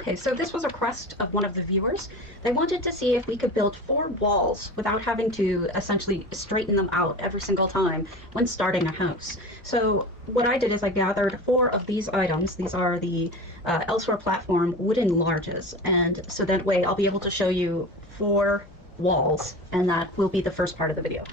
Okay, so this was a request of one of the viewers. They wanted to see if we could build 4 walls without having to essentially straighten them out every single time when starting a house. So what I did is I gathered 4 of these items. These are the Elsewhere platform wooden larges, and so that way I'll be able to show you 4 walls, and that will be the first part of the video.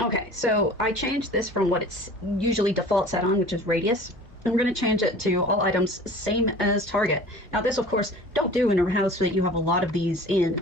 Okay, so I changed this from what it's usually default set on, which is radius. And we're going to change it to all items same as target. Now this, of course, don't do in a house that you have a lot of these in.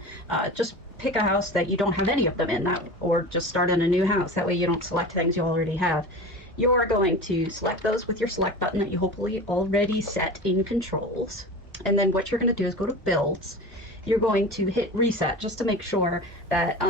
Just pick a house that you don't have any of them in, or just start in a new house. That way you don't select things you already have. You're going to select those with your select button that you hopefully already set in controls. And then what you're going to do is go to builds. You're going to hit reset just to make sure that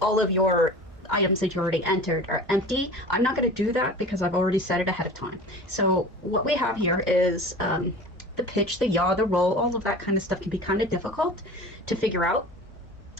all of your items that you already entered are empty. I'm not going to do that because I've already set it ahead of time. So what we have here is the pitch, the yaw, the roll, all of that kind of stuff can be kind of difficult to figure out.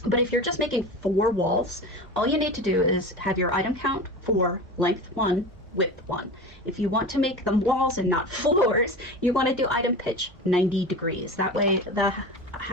But if you're just making 4 walls, all you need to do is have your item count 4, length 1, width 1. If you want to make them walls and not floors, you want to do item pitch 90 degrees. That way the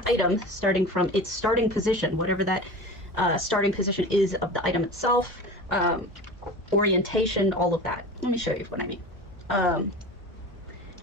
item, starting from its starting position, whatever that starting position is of the item itself, orientation, all of that. Let me show you what I mean.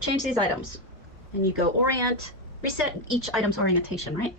Change these items, and you go orient, reset each item's orientation, right?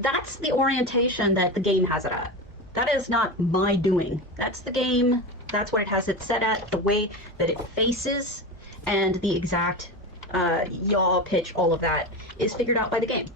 That's the orientation that the game has it at. That is not my doing. That's the game. That's what it has it set at, the way that it faces, and the exact yaw, pitch, all of that is figured out by the game.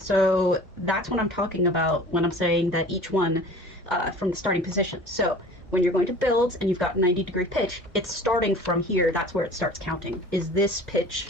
So that's what I'm talking about when I'm saying that each one from the starting position. So when you're going to build and you've got 90-degree pitch, it's starting from here. That's where it starts counting, is this pitch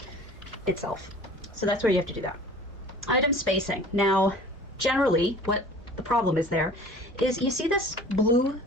itself. So that's where you have to do that. Item spacing. Now, generally, what the problem is there is you see this blue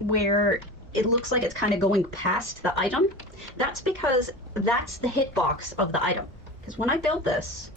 where it looks like it's kind of going past the item. That's because that's the hitbox of the item. Because when I build this,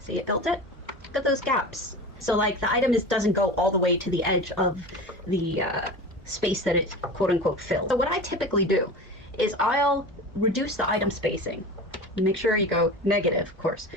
see, it built it? Look at those gaps. So like the item doesn't go all the way to the edge of the space that it quote unquote fills. So what I typically do is I'll reduce the item spacing. Make sure you go negative, of course.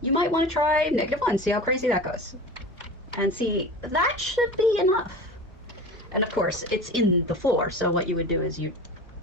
You might want to try -1, see how crazy that goes. And see, that should be enough. And of course, it's in the floor, so what you would do is you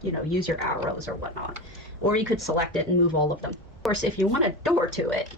use your arrows or whatnot. Or you could select it and move all of them. Of course, if you want a door to it,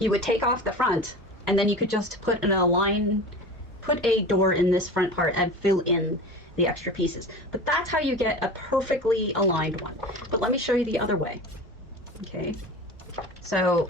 you would take off the front, and then you could just put a door in this front part and fill in the extra pieces. But that's how you get a perfectly aligned one. But let me show you the other way. Okay, so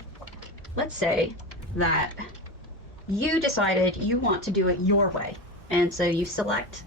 let's say that you decided you want to do it your way. And so you select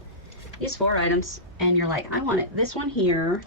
these 4 items, and you're like, I want this one here,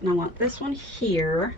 and I want this one here,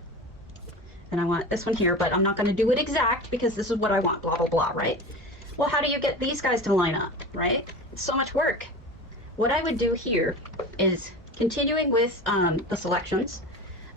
and I want this one here, but I'm not going to do it exact because this is what I want, blah, blah, blah, right? Well, how do you get these guys to line up, right? It's so much work. What I would do here is, continuing with the selections,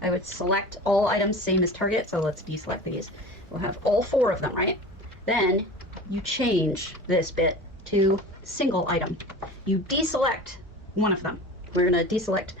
I would select all items same as target, so let's deselect these. We'll have all 4 of them, right? Then you change this bit to single item. You deselect one of them. We're going to deselect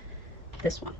this one,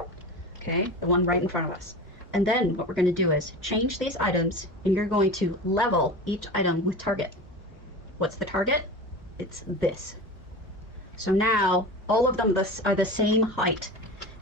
okay? The one right in front of us. And then what we're going to do is change these items, and you're going to level each item with target. What's the target? It's this. So now all of them are the same height.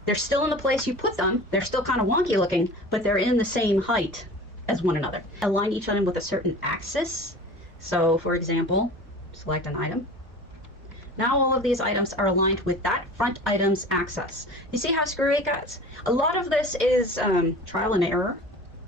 They're still in the place you put them. They're still kind of wonky looking, but they're in the same height as one another. Align each item with a certain axis. So for example, select an item. Now all of these items are aligned with that front item's axis. You see how screwy it gets? A lot of this is trial and error.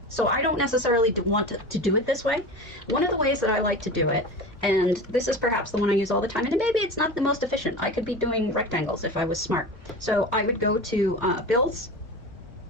So I don't necessarily want to do it this way. One of the ways that I like to do it, and this is perhaps the one I use all the time, and maybe it's not the most efficient. I could be doing rectangles if I was smart. So I would go to builds,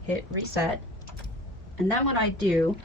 hit reset, and then what I do,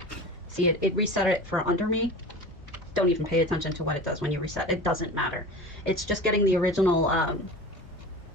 see it reset it for under me. Don't even pay attention to what it does when you reset. It doesn't matter. It's just getting the original,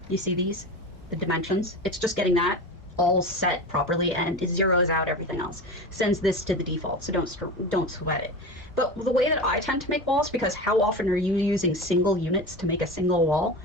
you see these, the dimensions? It's just getting that all set properly, and it zeroes out everything else. Sends this to the default, so don't sweat it. But the way that I tend to make walls, because how often are you using single units to make a single wall,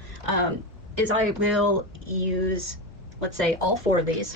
is I will use, let's say, all 4 of these.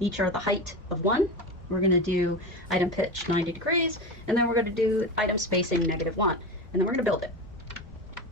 Each are the height of 1, We're going to do item pitch 90 degrees, and then we're going to do item spacing -1, and then we're going to build it.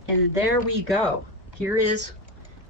And there we go. Here is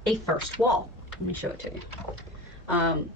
a first wall. Let me show it to you.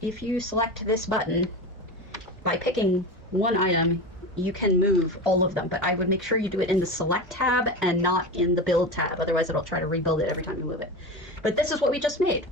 If you select this button, by picking one item, you can move all of them, but I would make sure you do it in the select tab and not in the build tab. Otherwise it'll try to rebuild it every time you move it. But this is what we just made.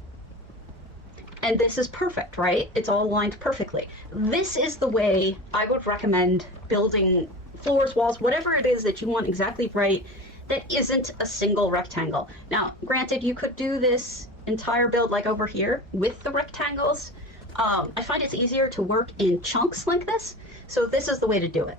And this is perfect, right? It's all aligned perfectly. This is the way I would recommend building floors, walls, whatever it is that you want exactly right, that isn't a single rectangle. Now, granted, you could do this entire build like over here with the rectangles. I find it's easier to work in chunks like this, so this is the way to do it.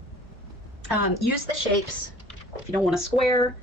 Use the shapes. If you don't want a square,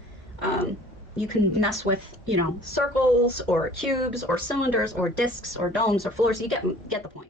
you can mess with, you know, circles or cubes or cylinders or discs or domes or floors. You get the point.